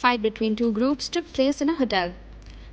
Fight between two groups took place in a hotel.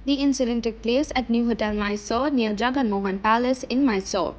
The incident took place at New Hotel Mysore near Jaganmohan Palace in Mysore.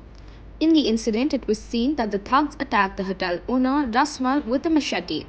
In the incident, it was seen that the thugs attacked the hotel owner Rasmal with a machete.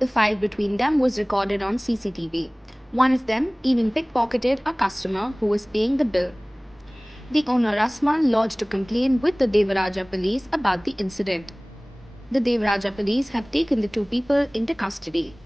The fight between them was recorded on CCTV. One of them even pickpocketed a customer who was paying the bill. The owner Rasmal lodged a complaint with the Devaraja police about the incident. The Devaraja police have taken the two people into custody.